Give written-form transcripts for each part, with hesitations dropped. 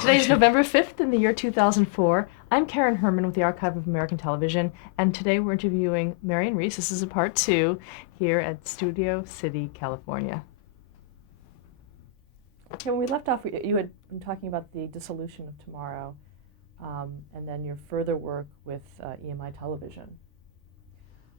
Today is November 5th in the year 2004. I'm Karen Herman with the Archive of American Television, and today we're interviewing Marian Rees. This is a part two here at Studio City, California. Okay, when we left off, you had been talking about the dissolution of Tomorrow, and then your further work with EMI Television.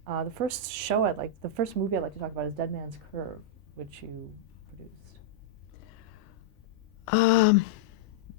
The first movie I'd like to talk about is Dead Man's Curve, which you produced.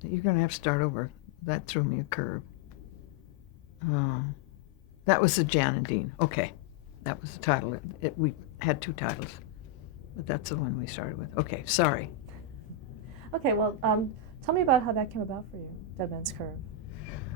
You're going to have to start over. That threw me a curve. That was the Jan and Dean. Okay, that was the title. We had two titles, but that's the one we started with. Okay, sorry. Okay, well, tell me about how that came about for you, Dead Man's Curve.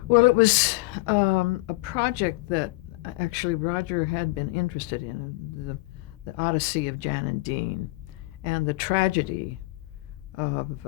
Well, it was a project that actually Roger had been interested in, the Odyssey of Jan and Dean, and the tragedy of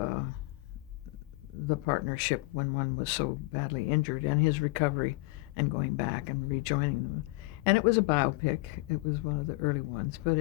the partnership when one was so badly injured, and his recovery and going back and rejoining them. And it was a biopic. It was one of the early ones, but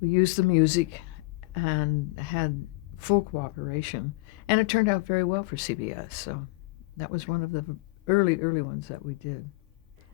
we used the music and had full cooperation, and it turned out very well for CBS. So that was one of the early ones that we did.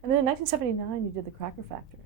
And then in 1979, you did The Cracker Factory.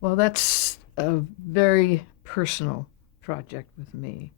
Well, that's a very personal project with me.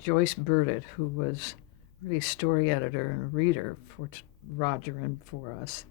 Joyce Burdett, who was really story editor and a reader for Roger and for us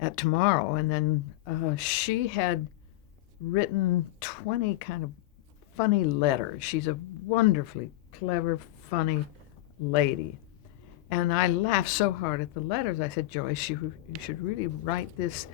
at Tomorrow, and then she had written 20 kind of funny letters. She's a wonderfully clever, funny lady. And I laughed so hard at the letters. I said, Joyce, you should really write this,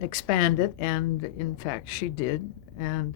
expand it. And in fact, she did. And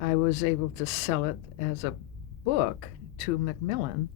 I was able to sell it as a book to Macmillan.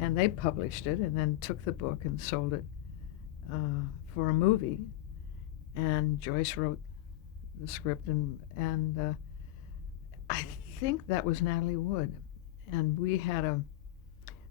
And they published it and then took the book and sold it for a movie. And Joyce wrote the script. And I think that was Natalie Wood. And we had a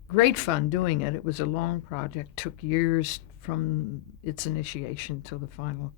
great fun doing it. It was a long project, took years from its initiation till the final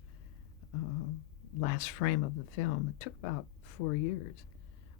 last frame of the film. It took about 4 years,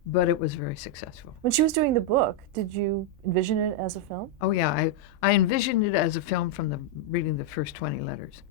but it was very successful. When she was doing the book, did you envision it as a film? Oh yeah, I envisioned it as a film from reading the first 20 letters.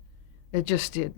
It just did.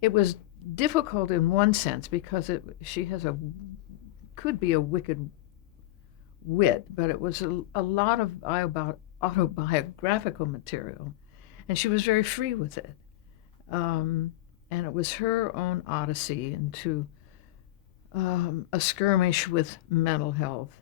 It was difficult in one sense because she could be a wicked wit, but it was a lot of autobiographical material, and she was very free with it. And it was her own odyssey into a skirmish with mental health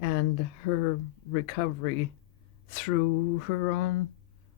and her recovery through her own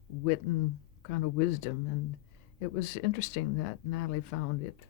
wit and kind of wisdom. And it was interesting that Natalie found it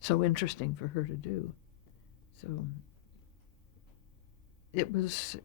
so interesting for her to do. So it was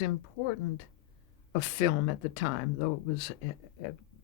important, a film at the time, though it was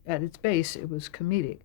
at its base it was comedic,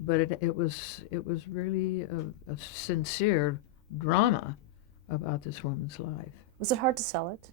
but it was really a sincere drama about this woman's life. Was it hard to sell it?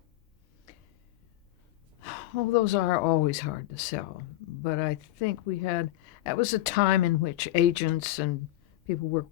Oh, those are always hard to sell, but I think that was a time in which agents and people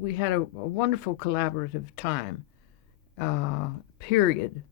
we had a wonderful collaborative time. Period,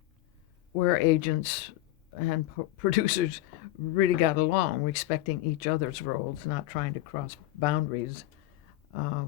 where agents and producers really got along, respecting each other's roles, not trying to cross boundaries,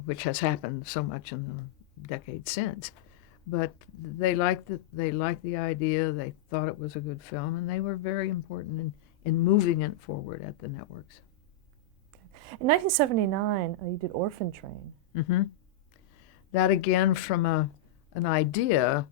which has happened so much in the decades since. But they liked the idea, they thought it was a good film, and they were very important in moving it forward at the networks. In 1979, you did Orphan Train. Mm-hmm. That again from an idea,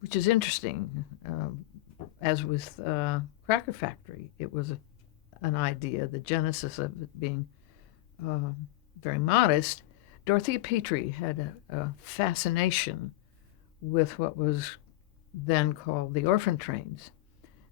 which is interesting. As with Cracker Factory, it was an idea, the genesis of it being very modest. Dorothea Petrie had a fascination with what was then called the orphan trains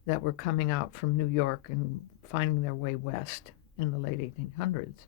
that were coming out from New York and finding their way west in the late 1800s.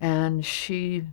And she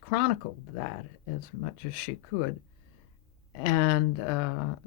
chronicled that as much as she could and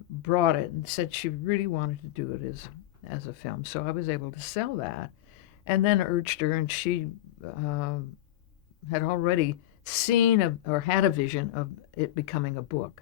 brought it and said she really wanted to do it as a film. So I was able to sell that and then urged her, and she had already seen or had a vision of it becoming a book.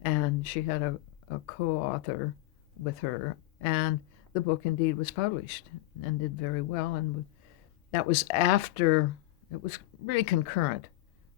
And she had a a co-author with her, and the book indeed was published and did very well. And that was after, it was really concurrent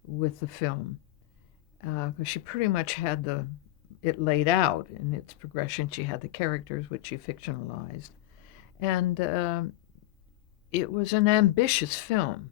with the film, because she pretty much had it laid out in its progression. She had the characters, which she fictionalized, and it was an ambitious film.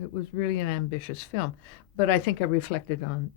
It was really an ambitious film. But I think I reflected on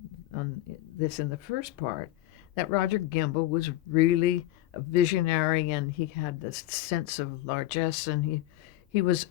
this in the first part, that Roger Gimbel was really a visionary, and he had this sense of largesse, and he was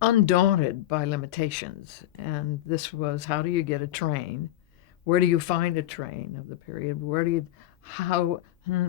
undaunted by limitations. And this was, how do you get a train? Where do you find a train of the period?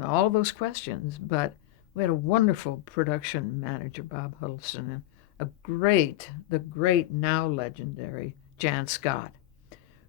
All those questions. But we had a wonderful production manager, Bob Huddleston, and the great now legendary Jan Scott,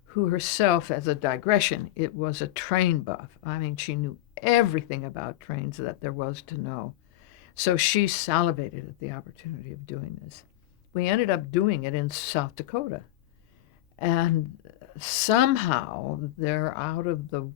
who herself, as a digression, it was a train buff. I mean, she knew everything about trains that there was to know. So she salivated at the opportunity of doing this. We ended up doing it in South Dakota. And somehow there, out of the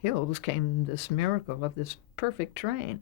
hills, came this miracle of this perfect train.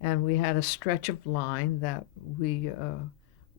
And we had a stretch of line that we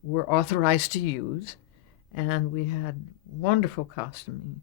were authorized to use, and we had wonderful costuming.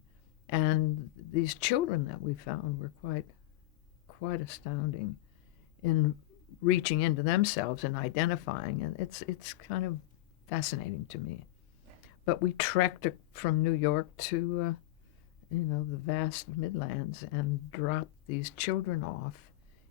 And these children that we found were quite astounding in reaching into themselves and identifying, and it's kind of fascinating to me. But we trekked from New York to the vast Midlands and dropped these children off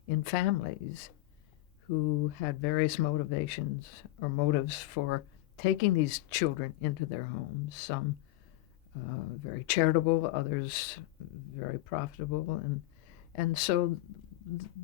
in families who had various motivations or motives for taking these children into their homes. Some very charitable, others very profitable, and so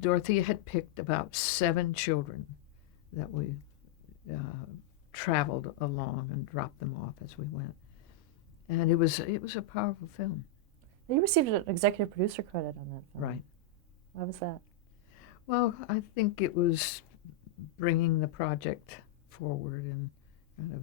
Dorothea had picked about 7 children that we traveled along and dropped them off as we went, and it was a powerful film. You received an executive producer credit on that film. Right. Why was that? Well, I think it was bringing the project forward and kind of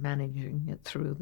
managing it through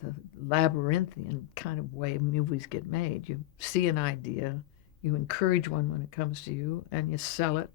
the labyrinthian kind of way movies get made. You see an idea, you encourage one when it comes to you, and you sell it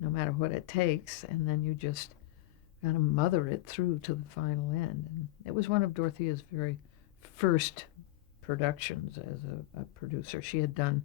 no matter what it takes, and then you just kind of mother it through to the final end. And it was one of Dorothea's very first productions as a producer. She had done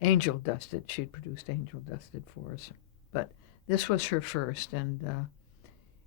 Angel Dusted. She'd produced Angel Dusted for us. But this was her first, and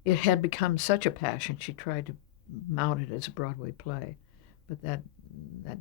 it had become such a passion. She tried to mount it as a Broadway play, but that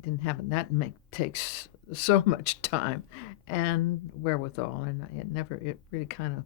didn't happen. That takes so much time and wherewithal, and it really kind of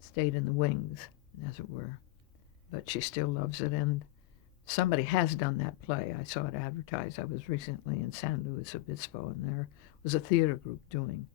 stayed in the wings, as it were. But she still loves it, and somebody has done that play. I saw it advertised. I was recently in San Luis Obispo, and there was a theater group doing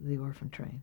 The Orphan Train.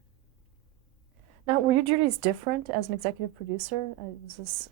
Now, were your duties different as an executive producer? Was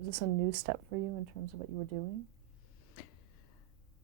this a new step for you in terms of what you were doing?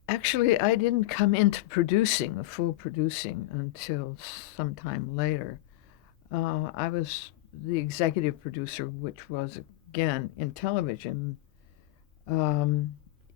Actually, I didn't come into full producing, until sometime later. I was the executive producer, which was, again, in television.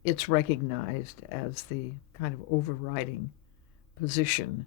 It's recognized as the kind of overriding position.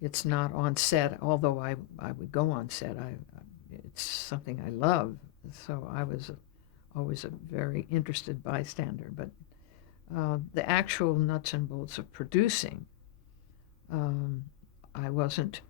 It's not on set, although I would go on set. It's something I love, so I was always a very interested bystander. But the actual nuts and bolts of producing, I wasn't.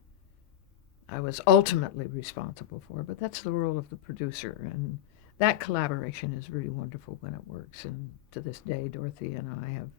I was ultimately responsible for, but that's the role of the producer, and that collaboration is really wonderful when it works. And to this day, Dorothy and I have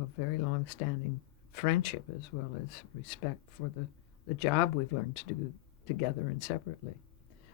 a very long-standing friendship, as well as respect for the job we've learned to do together and separately.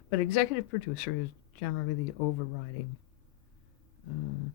But executive producer is generally the overriding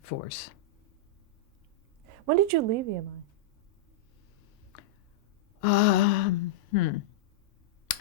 force. When did you leave EMI?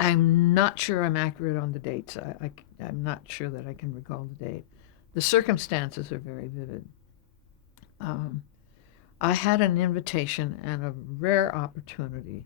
I'm not sure I'm accurate on the dates. I'm not sure that I can recall the date. The circumstances are very vivid. I had an invitation and a rare opportunity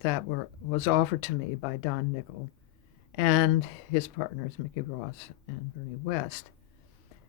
that was offered to me by Don Nickel and his partners, Mickey Ross and Bernie West.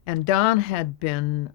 And Don had been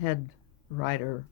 head writer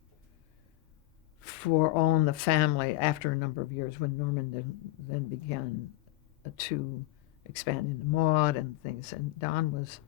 for All in the Family after a number of years when Norman then began to expand into Maud and things. And Don was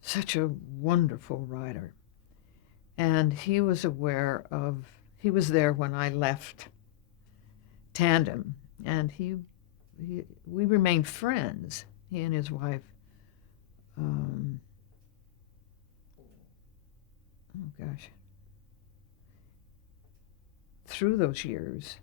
such a wonderful writer. And he was he was there when I left Tandem, and we remained friends, he and his wife. Oh gosh. Through those years,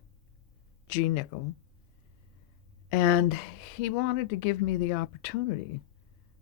G. Nickel, and he wanted to give me the opportunity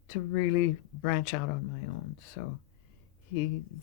to really branch out on my own. So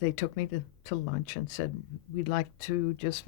they took me to lunch and said, we'd like to just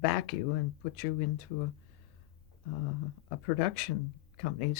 back you and put you into a production company.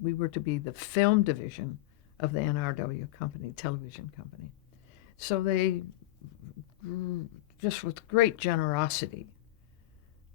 We were to be the film division of the NRW company, television company. So they, just with great generosity,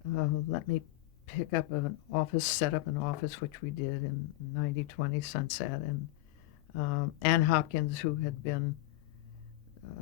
let me set up an office, which we did in 9020 Sunset. And Ann Hopkins, who had been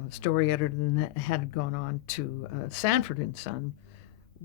story editor and had gone on to Sanford and Son,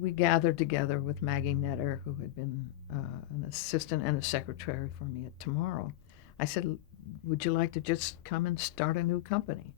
we gathered together with Maggie Netter, who had been an assistant and a secretary for me at Tomorrow. I said, would you like to just come and start a new company?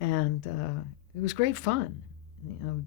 And it was great fun,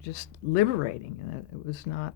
just liberating. It was not,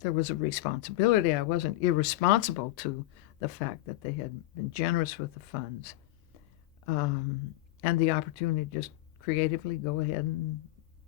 there was a responsibility. I wasn't irresponsible to the fact that they had been generous with the funds. And the opportunity to just creatively go ahead and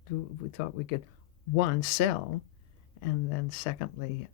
do what we thought we could, one, sell, and then secondly,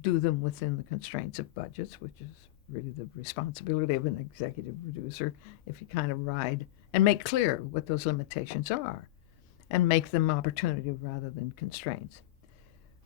do them within the constraints of budgets, which is really the responsibility of an executive producer, if you kind of ride and make clear what those limitations are and make them opportunity rather than constraints.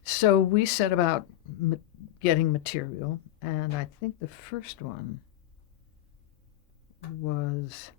So we set about getting material, and I think the first one was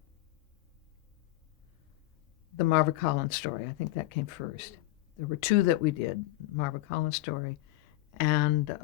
the Marva Collins story. I think that came first. There were two that we did, Marva Collins story and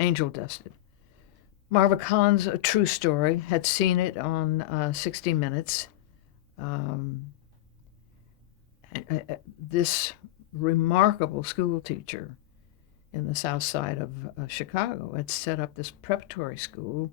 Angel Dusted. Marva Collins, a true story, had seen it on 60 Minutes. This remarkable school teacher in the south side of Chicago had set up this preparatory school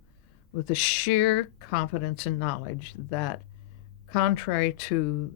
with the sheer confidence and knowledge that, contrary to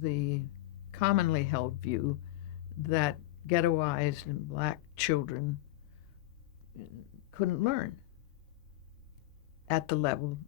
the commonly held view that ghettoized and black children couldn't learn at the level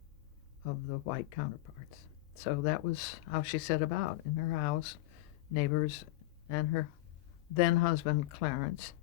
of the white counterparts. So that was how she set about in her house, neighbors, and her then husband, Clarence,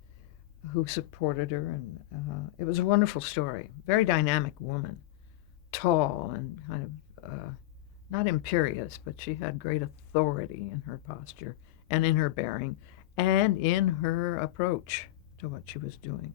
who supported her. And it was a wonderful story. Very dynamic woman, tall and kind of not imperious, but she had great authority in her posture and in her bearing and in her approach to what she was doing.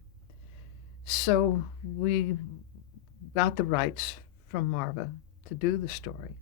So we got the rights from Marva to do the story.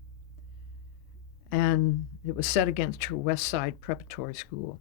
And it was set against her West Side preparatory school.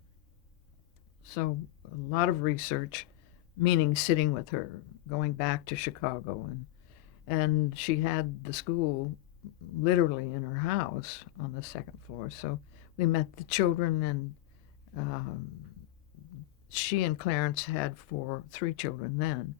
So a lot of research, meaning sitting with her, going back to Chicago. And she had the school literally in her house on the second floor. So we met the children, and she and Clarence had three children then,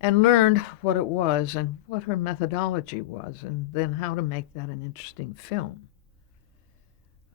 and learned what it was and what her methodology was, and then how to make that an interesting film.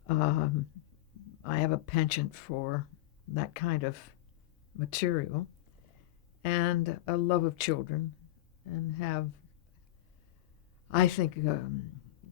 I have a penchant for that kind of material and a love of children, and have, I think,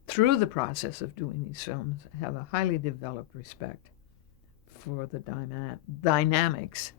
through the process of doing these films, have a highly developed respect for the dynamics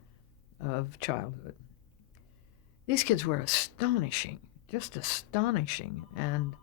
of childhood. These kids were astonishing, just astonishing. And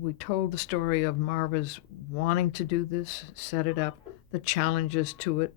we told the story of Marva's wanting to do this, set it up, the challenges to it.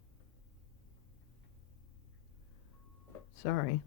Sorry.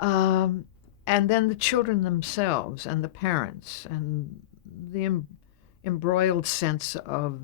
And then the children themselves and the parents and the embroiled sense of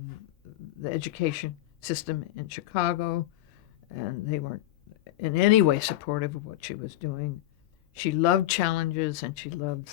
the education system in Chicago, and they weren't in any way supportive of what she was doing. She loved challenges, and she loved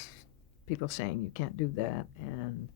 people saying, you can't do that, and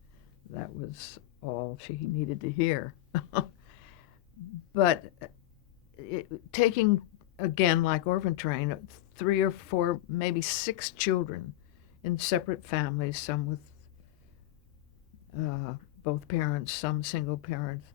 That was all she needed to hear. But taking, again, like Orphan Train, 3 or 4, maybe 6 children in separate families, some with both parents, some single parents,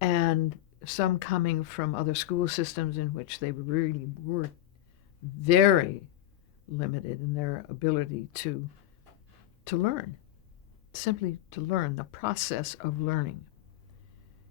and some coming from other school systems in which they really were very limited in their ability to learn, simply to learn, the process of learning.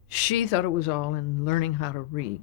She thought it was all in learning how to read,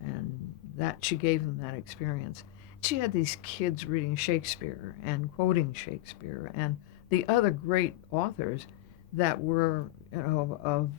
and that she gave them that experience. She had these kids reading Shakespeare and quoting Shakespeare and the other great authors that were, of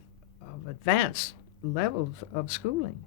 advanced levels of schooling.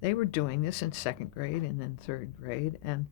They were doing this in 2nd grade and then 3rd grade, and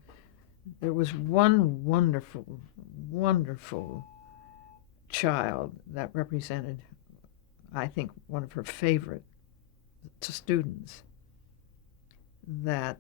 there was one wonderful, wonderful child that represented, I think, one of her favorite students that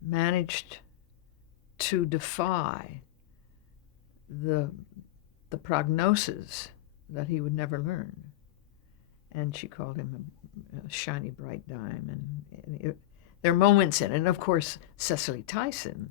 managed to defy the prognosis that he would never learn. And she called him a shiny, bright dime. And there are moments in it. And, of course, Cicely Tyson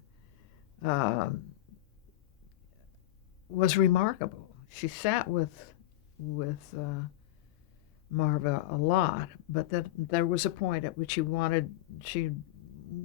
was remarkable. She sat with Marva a lot, but there was a point at which she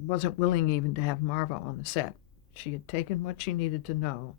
wasn't willing even to have Marva on the set. She had taken what she needed to know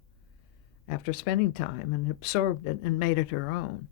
after spending time and absorbed it and made it her own.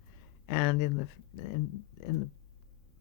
And in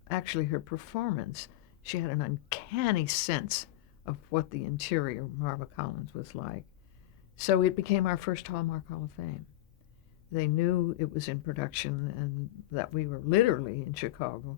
actually her performance, she had an uncanny sense of what the interior of Marva Collins was like. So it became our first Hallmark Hall of Fame. They knew it was in production and that we were literally in Chicago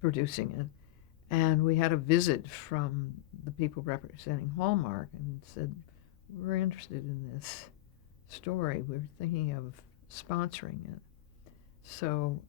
producing it. And we had a visit from the people representing Hallmark and said, we're interested in this story. We're thinking of sponsoring it. So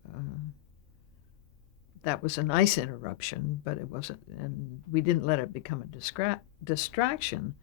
that was a nice interruption, but it wasn't, and we didn't let it become a distraction,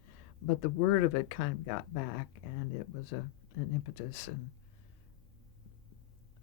but the word of it kind of got back, and it was an impetus, and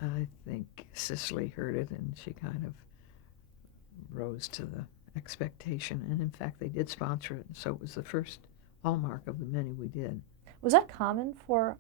I think Cicely heard it, and she kind of rose to the expectation, and in fact they did sponsor it, so it was the first Hallmark of the many we did. Was that common for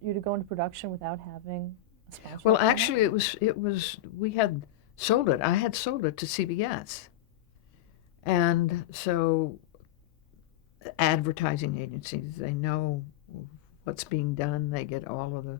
you to go into production without having a sponsor? Well, actually, it was we had sold it. I had sold it to CBS, and so advertising agencies, they know what's being done. They get all of the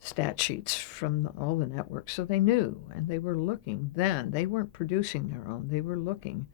stat sheets from all the networks, so they knew, and they were looking then. They weren't producing their own. They were looking,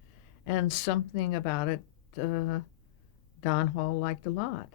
and something about it Don Hall liked a lot.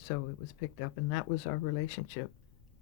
So it was picked up, and that was our relationship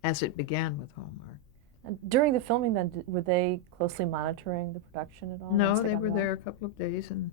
as it began with Hallmark. And during the filming, then, were they closely monitoring the production at all? No, they were there a couple of days and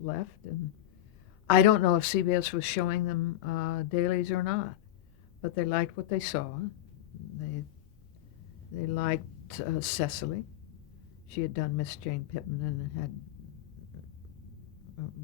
left. And I don't know if CBS was showing them dailies or not, but they liked what they saw. They liked Cecily. She had done Miss Jane Pittman and had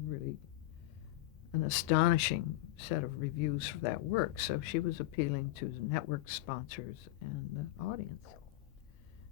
really an astonishing set of reviews for that work. So she was appealing to network sponsors and the audience.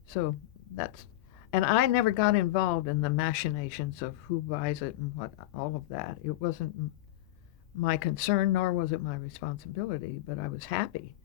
So that's, and I never got involved in the machinations of who buys it and what, all of that. It wasn't my concern, nor was it my responsibility, but I was happy.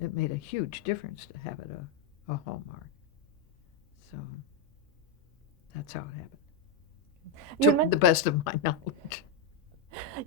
It made a huge difference to have it a Hallmark. So that's how it happened. To the best of my knowledge.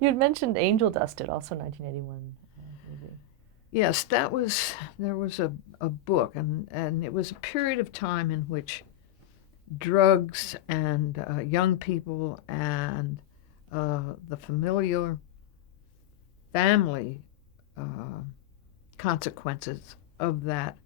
You had mentioned Angel Dust, also 1981 movie. Yes, there was a book, and it was a period of time in which drugs and young people and the familiar family consequences of that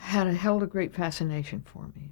held a great fascination for me.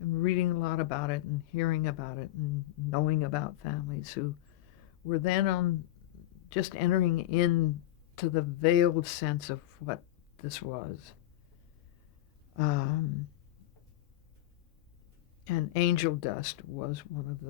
And reading a lot about it and hearing about it and knowing about families who were then just entering into the veiled sense of what this was. And Angel Dust was one of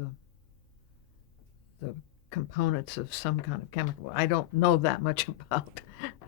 the components of some kind of chemical. I don't know that much about.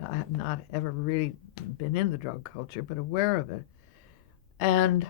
I have not ever really been in the drug culture, but aware of it, and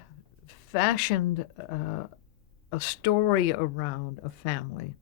fashioned a story around a family.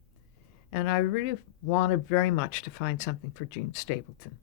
And I really wanted very much to find something for Jean Stapleton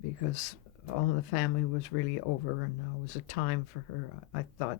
because all of the family was really over, and now was a time for her. I thought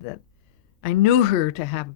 that I knew her to have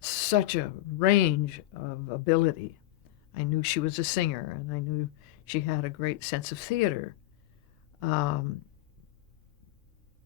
such a range of ability. I knew she was a singer, and I knew she had a great sense of theater. Um,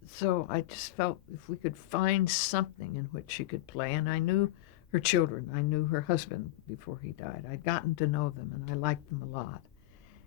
so I just felt if we could find something in which she could play, and I knew her children. I knew her husband before he died. I'd gotten to know them, and I liked them a lot.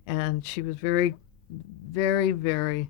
And she was very, very, very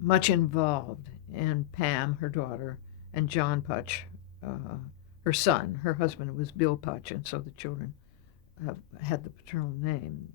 much involved in Pam, her daughter, and John Putch, her son. Her husband was Bill Putch, and so the children had the paternal name.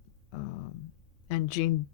And Jean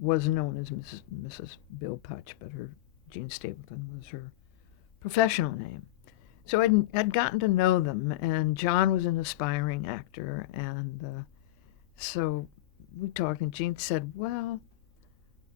was known as Mrs. Bill Putch, but her Jean Stapleton was her professional name. So I'd gotten to know them, and John was an aspiring actor, and so we talked, and Jean said, well,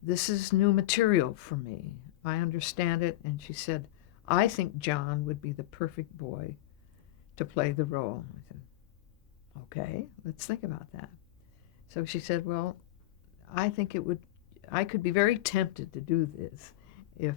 this is new material for me. I understand it. And she said, I think John would be the perfect boy to play the role. I said, okay, let's think about that. So she said, well, I think I could be very tempted to do this if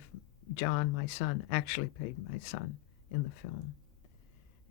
John, my son, actually played my son in the film.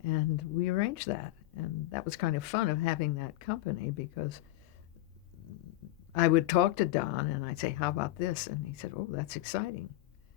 And we arranged that. And that was kind of fun of having that company because I would talk to Don and I'd say, how about this? And he said, oh, that's exciting,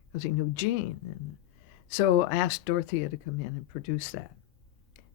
because he knew Jean. And so I asked Dorothea to come in and produce that.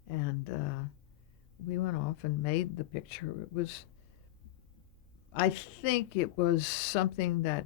And we went off and made the picture. I think it was something that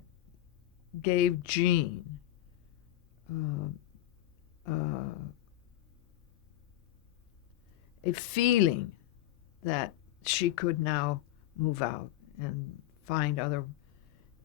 gave Jean a feeling that she could now move out and find other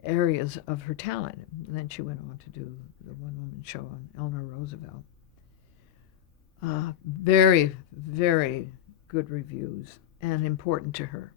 areas of her talent. And then she went on to do the one-woman show on Eleanor Roosevelt. Very, very good reviews and important to her.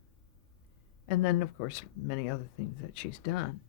And then, of course, many other things that she's done.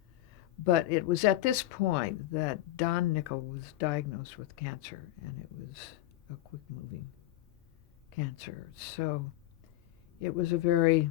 But it was at this point that Don Nichol was diagnosed with cancer, and it was a quick-moving cancer. So it was a very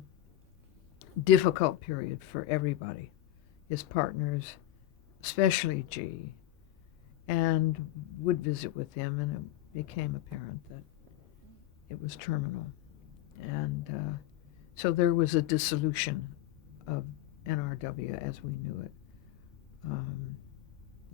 difficult period for everybody, his partners, especially G, and would visit with him, and it became apparent that it was terminal. And so there was a dissolution of NRW as we knew it.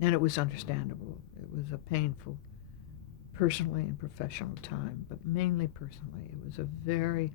And it was understandable. It was a painful, personally and professional time, but mainly personally. It was a very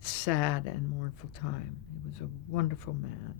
sad and mournful time. He was a wonderful man,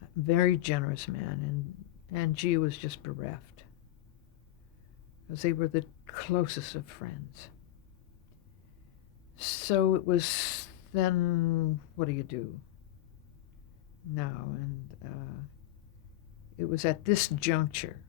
a very generous man, and G was just bereft, because they were the closest of friends. So it was then, what do you do now? And it was at this juncture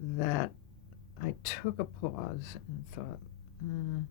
that I took a pause and thought, and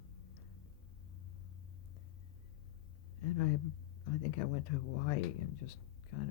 I think I went to Hawaii and just kind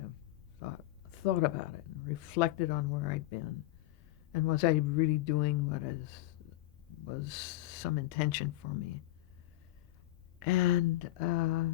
of thought about it and reflected on where I'd been, and was I really doing what was some intention for me. And I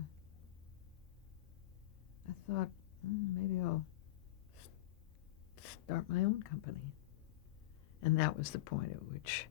thought, maybe I'll start my own company. And that was the point at which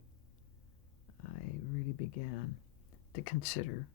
I really began to consider.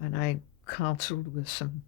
And I counseled with some,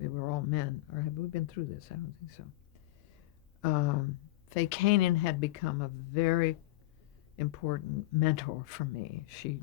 they were all men, or have we been through this? I don't think so. Faye Kanan had become a very important mentor for me. She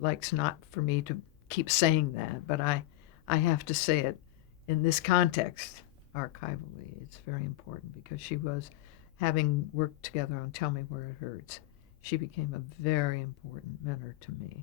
likes not for me to keep saying that, but I have to say it in this context, archivally. It's very important because she was, having worked together on Tell Me Where It Hurts, she became a very important mentor to me.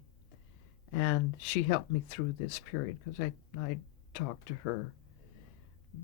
And she helped me through this period because I talked to her.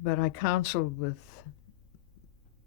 But I counseled with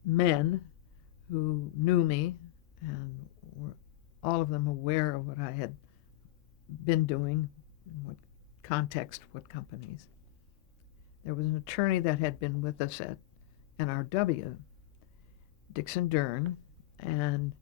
men who knew me and were all of them aware of what I had been doing, in what context, what companies. There was an attorney that had been with us at NRW, Dixon Dern, and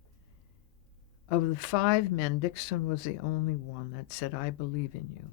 of the 5 men, Dixon was the only one that said, "I believe in you."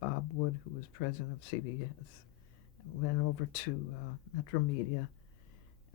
Bob Wood, who was president of CBS, went over to Metro Media,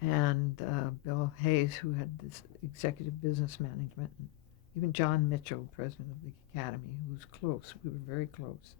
and Bill Hayes, who had this executive business management, and even John Mitchell, president of the Academy, who was close. We were very close.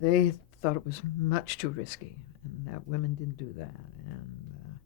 They thought it was much too risky, and that women didn't do that, and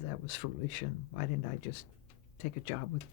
that was foolish, and why didn't I just take a job with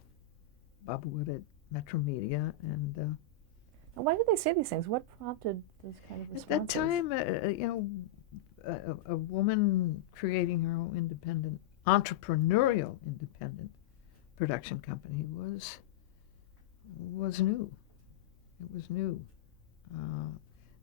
Bob Wood at Metro Media? And And why did they say these things? What prompted those kind of responses? at that time, a woman creating her own independent, entrepreneurial independent production company was new. It was new.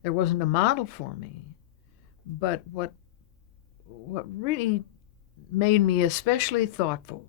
There wasn't a model for me, but what really made me especially thoughtful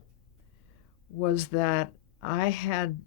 was that I had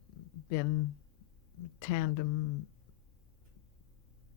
been tandem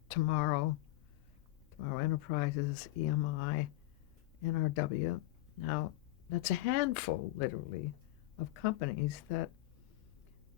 Tomorrow Enterprises, EMI, NRW. Now, that's a handful, literally, of companies that,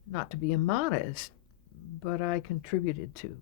not to be immodest, but I contributed to.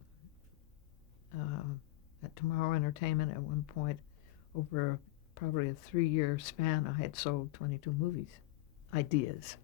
At Tomorrow Entertainment, at one point, over probably a 3-year span, I had sold 22 movies, ideas.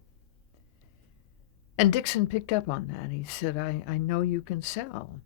And Dixon picked up on that. He said, I know you can sell.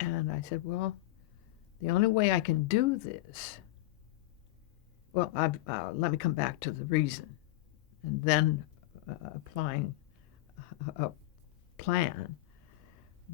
And I said, well, the only way I can do this, well, let me come back to the reason, and then applying a plan.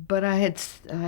But I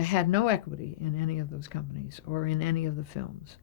had no equity in any of those companies or in any of the films.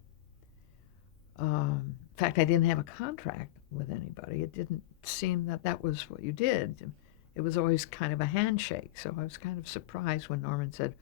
In fact, I didn't have a contract with anybody. It didn't seem that was what you did. It was always kind of a handshake. So I was kind of surprised when Norman said,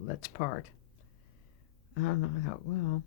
let's part. And I thought, well,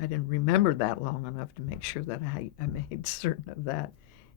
I didn't remember that long enough to make sure that I made certain of that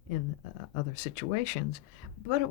in other situations. But it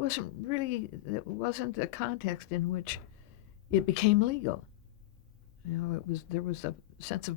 wasn't a context in which it became legal. There was a sense of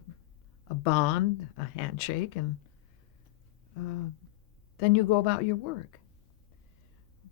a bond, a handshake, and then you go about your work.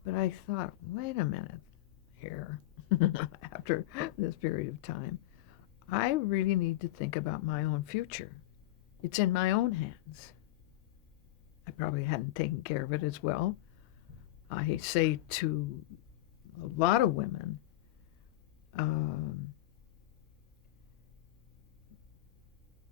But I thought, wait a minute here, after this period of time, I really need to think about my own future. It's in my own hands. I probably hadn't taken care of it as well. I say to a lot of women,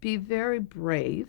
be very brave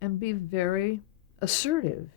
and be very assertive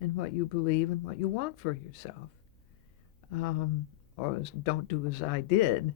in what you believe and what you want for yourself. Or don't do as I did,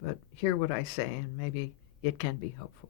but hear what I say, and maybe it can be helpful.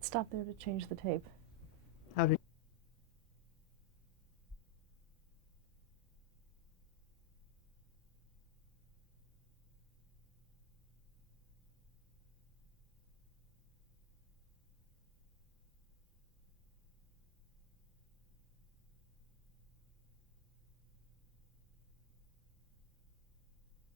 Stop there to change the tape. How did